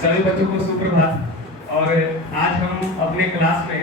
सभी बच्चों को सुप्रभात। और आज हम अपने क्लास में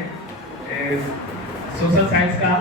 सोशल साइंस का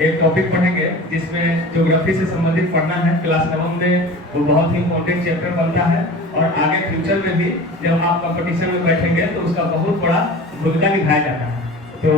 एक टॉपिक पढ़ेंगे जिसमें ज्योग्राफी से संबंधित पढ़ना है। क्लास 9 में वो बहुत ही इम्पोर्टेंट चैप्टर बनता है और आगे फ्यूचर में भी जब आप कंपटीशन में बैठेंगे तो उसका बहुत बड़ा भूमिका निभाया जाता है। तो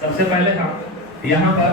सबसे पहले हम यहाँ पर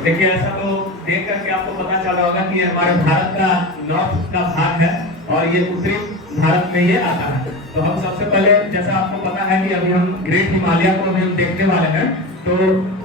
देखिए, ऐसा तो देख करके आपको पता चल रहा होगा कि हमारे भारत का नॉर्थ का भाग है और ये उत्तरी भारत में ये आता है। तो हम सबसे पहले, जैसा आपको पता है कि अभी हम ग्रेट हिमालय को भी हम देखने वाले हैं, तो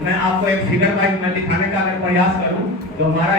मैं आपको एक फिगर वाइज मैं दिखाने का अगर प्रयास करूं तो हमारा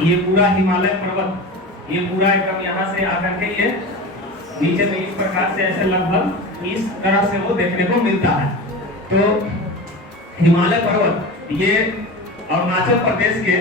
ये पूरा हिमालय पर्वत, ये पूरा एकदम यहाँ से आकर के ये नीचे में इस प्रकार से ऐसे लगभग इस तरह से वो देखने को मिलता है। तो हिमालय पर्वत ये अरुणाचल प्रदेश के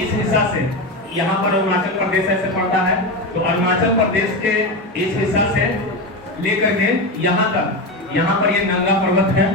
इस हिस्सा से, यहाँ पर अरुणाचल प्रदेश ऐसे पड़ता है, तो अरुणाचल प्रदेश के इस हिस्सा से लेकर के यहाँ तक, यहाँ पर ये नंगा पर्वत है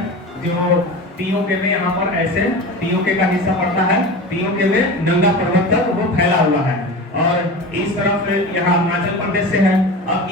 जो पीओके में यहाँ पर ऐसे पीओके का हिस्सा पड़ता है, पीओके में नंगा पर्वत तक वो फैला हुआ है और इस तरफ यहाँ अरुणाचल प्रदेश से है। अब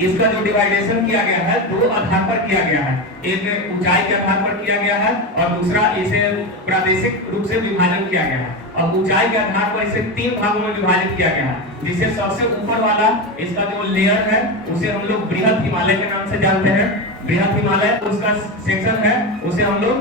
इसका जो डिवाइडेशन किया गया है दो आधार पर किया गया है, एक ऊंचाई के आधार पर किया गया है और दूसरा इसे प्रादेशिक रूप से विभाजन किया गया है। अब ऊंचाई के आधार पर इसे 3 भागों में विभाजित किया गया है, जिससे सबसे ऊपर वाला इसका जो लेयर है उसे हम लोग बृहद हिमालय के नाम से जानते हैं। बृहद हिमालय उसका सेक्शन है उसे हम लोग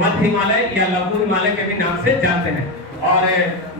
मध्य हिमालय या लघु हिमालय के भी नाम से जानते हैं। और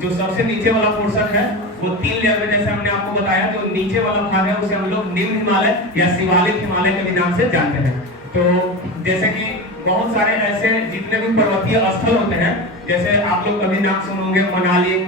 जो सबसे नीचे वाला पोर्शन है वो 3 लेयर में, जैसे हमने आपको बताया, जो नीचे वाला भाग है उसे हम लोग निम्न हिमालय या शिवालिक हिमालय के भी नाम से जानते हैं। तो जैसे कि बहुत सारे ऐसे जितने भी पर्वतीय स्थल होते हैं, जैसे आप लोग कभी नाम सुने होंगे मनाली,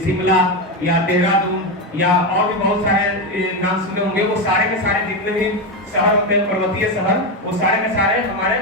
शिमला या देहरादून या और भी बहुत सारे नाम सुने होंगे, वो सारे के सारे जितने भी शहर होते हैं, पर्वतीय शहर, वो सारे के सारे हमारे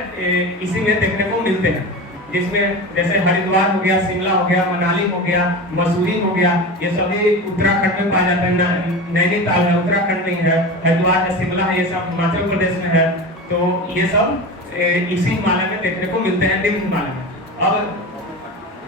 इसी में देखने को मिलते हैं। जिसमें जैसे हरिद्वार हो गया, शिमला हो गया, मनाली हो गया, मसूरी हो गया, ये सभी उत्तराखंड में पाए जाते हैं। नैनीताल है, उत्तराखंड में है, हरिद्वार है, शिमला है, ये सब हिमाचल प्रदेश में है। तो ये सब इसी हिमालय में देखने को मिलते हैं, निम्न हिमालय में।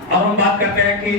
अब हम बात करते हैं कि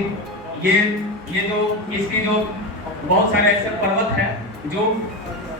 ये जो इसकी जो बहुत सारे ऐसे पर्वत है जो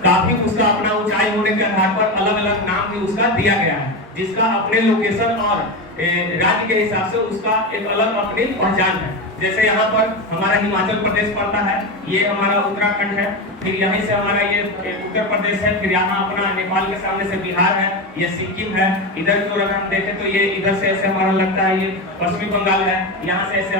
काफी उसका अपना ऊंचाई होने के आधार पर अलग अलग नाम भी उसका दिया गया है, जिसका अपने लोकेशन और राज्य के हिसाब से उसका एक अलग अपनी पहचान है। जैसे यहाँ पर हमारा हिमाचल प्रदेश पड़ता है, ये हमारा उत्तराखंड है, फिर यहीं से हमारा ये उत्तर प्रदेश है, फिर यहाँ अपना नेपाल के सामने से बिहार है, ये सिक्किम है, इधर की ओर अगर हम देखें तो ये इधर से ऐसे हमारा लगता है ये पश्चिमी बंगाल है, यहाँ से ऐसे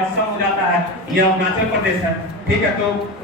असम हो जाता है, ये अरुणाचल प्रदेश है। ठीक है, तो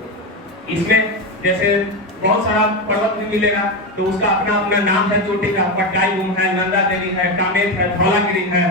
इसमें जैसे बहुत सारा पर्वत भी मिलेगा, तो उसका अपना अपना नाम है चोटी का। पट्टाईगुम है, नंदा देवी है, कामेट है, धौलागिरी है,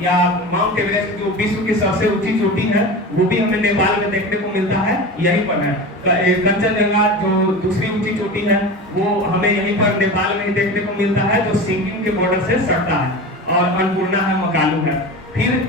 या माउंट एवरेस्ट जो विश्व की सबसे ऊंची चोटी है वो भी हमें नेपाल में देखने को मिलता है, यहीं पर है। कंचनजंगा जो दूसरी ऊंची चोटी है वो हमें यहीं पर नेपाल में ही देखने को मिलता है, जो सिक्किम के बॉर्डर से सटता है। और अन्नपूर्णा है, मकालू है। फिर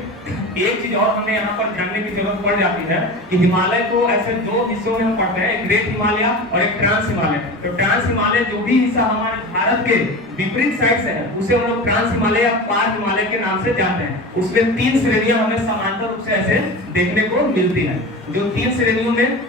एक चीज और हमें यहाँ पर जानने की जरूरत पड़ जाती है कि हिमालय को ऐसे 2 हिस्सों में हम पढ़ते हैं, एक ग्रेट हिमालय और एक ट्रांस हिमालय। तो ट्रांस हिमालय जो भी हिस्सा हमारे भारत के विपरीत साइड से है उसे हम लोग ट्रांस हिमालय या पार हिमालय के नाम से जानते हैं। उसमें 3 श्रेणियां हमें समांतर रूप से ऐसे देखने को मिलती है। जो 3 श्रेणियों में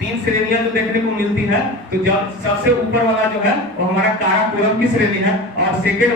3 श्रेणियां जो देखने को मिलती है, तो जब सबसे ऊपर वाला जो है वो हमारा काराकोरम की श्रेणी है, और सेकेंड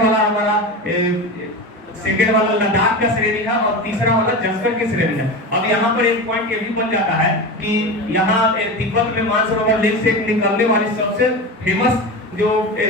वाला लद्दाख का श्रेणी है, और तीसरा वाला जसकर की श्रेणी है। अब यहाँ पर एक पॉइंट ये भी बन जाता है कि यहाँ तिब्बत में मानसरोवर लेक से निकलने वाली सबसे फेमस जो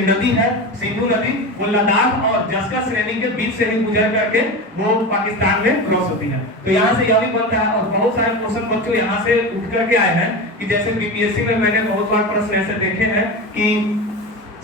नदी है सिंधु नदी, वो लद्दाख और जस्कर श्रेणी के बीच से ही गुजर करके वो पाकिस्तान में क्रॉस होती है। तो यहाँ से यह भी बनता है, और बहुत सारे क्वेश्चन बच्चों यहाँ से उठ करके आए हैं कि जैसे बीपीएससी में मैंने बहुत बार प्रश्न ऐसे देखे हैं कि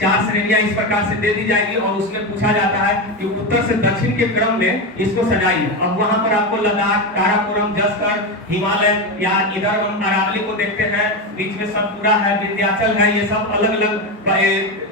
4 श्रेणियां इस प्रकार से दे दी जाएगी और उसमें पूछा जाता है कि उत्तर से दक्षिण के क्रम में इसको सजाइए। अब वहां पर आपको लद्दाख, काराकोरम, जसकर, हिमालय या इधर हम अरावली को देखते हैं, बीच में सतपुड़ा है, विंध्याचल है, ये सब अलग अलग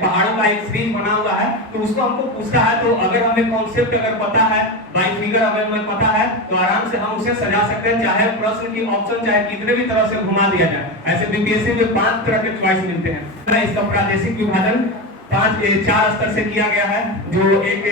पहाड़ों का एक सीरीज बना हुआ है। तो उसको हमको पूछता है, तो अगर हमें कॉन्सेप्ट अगर पता है, बाई फिगर अगर हमें पता है, तो आराम से हम उसे सजा सकते हैं, चाहे प्रश्न की ऑप्शन चाहे कितने भी तरह से घुमा दिया जाए। ऐसे बीपीएससी में 5 तरह के चॉइस मिलते हैं। इसका प्रादेशिक विभाजन 4 स्तर से किया गया है, जो एक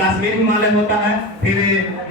कश्मीर हिमालय होता है, फिर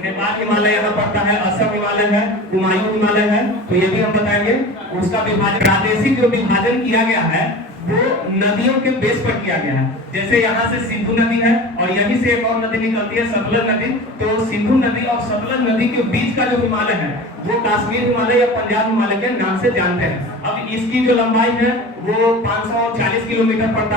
नेपाल हिमालय यहाँ पड़ता है, असम हिमालय है, कुमायूं हिमालय है, तो ये भी हम बताएंगे। उसका विभाजन, प्रादेशिक जो विभाजन किया गया है वो नदियों के बेस पर किया गया है। जैसे यहाँ से सिंधु नदी है और यहीं से एक और नदी निकलती है, सतलज नदी। तो सिंधु नदी और सतलज नदी के बीच का जो हिमालय है वो कश्मीर हिमालय या पंजाब हिमालय के नाम से जानते हैं। अब इसकी जो लंबाई है वो 540 किलोमीटर पड़ता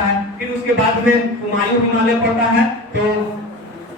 है। फिर उसके बाद में कुमायूं हिमालय पड़ता है, तो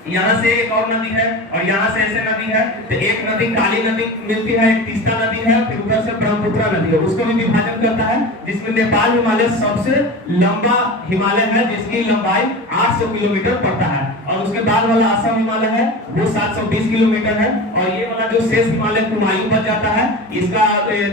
यहाँ से एक और नदी है और यहाँ से ऐसे नदी है, तो एक नदी काली नदी मिलती है, एक तीस्ता नदी है, फिर उधर से ब्रह्मपुत्र नदी है, उसको भी विभाजन करता है। जिसमें नेपाल हिमालय सबसे लंबा हिमालय है, जिसकी लंबाई 800 किलोमीटर पड़ता है। और उसके बाद वाला असम हिमालय है वो 720 किलोमीटर है, और ये वाला जो शेष हिमालय कुमायूं बच जाता है, इसका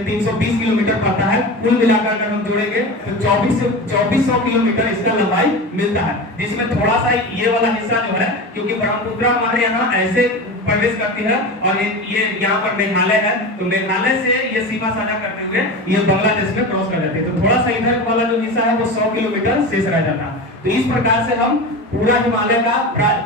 320 किलोमीटर पड़ता है। कुल मिलाकर अगर हम जोड़ेंगे तो 2400 किलोमीटर इसका लंबाई मिलता है। जिसमें थोड़ा सा ये वाला हिस्सा जो है, क्योंकि ब्रह्मपुत्र हमारे यहाँ ऐसे प्रवेश करती है और ये यहाँ पर मेघालय है, तो मेघालय से ये सीमा साझा करते हुए ये बांग्लादेश में क्रॉस कर जाती है। तो थोड़ा सा इधर वाला जो हिस्सा है वो 100 किलोमीटर शेष रह जाता है। तो इस प्रकार से हम पूरा हिमालय का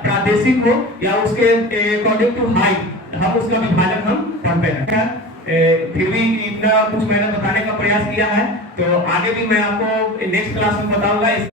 प्रादेशिक हो या उसके अकॉर्डिंग टू हाइट हम उसका विभाजन हम पढ़ते हैं। फिर भी इतना कुछ मैंने बताने का प्रयास किया है, तो आगे भी मैं आपको नेक्स्ट क्लास में बताऊंगा।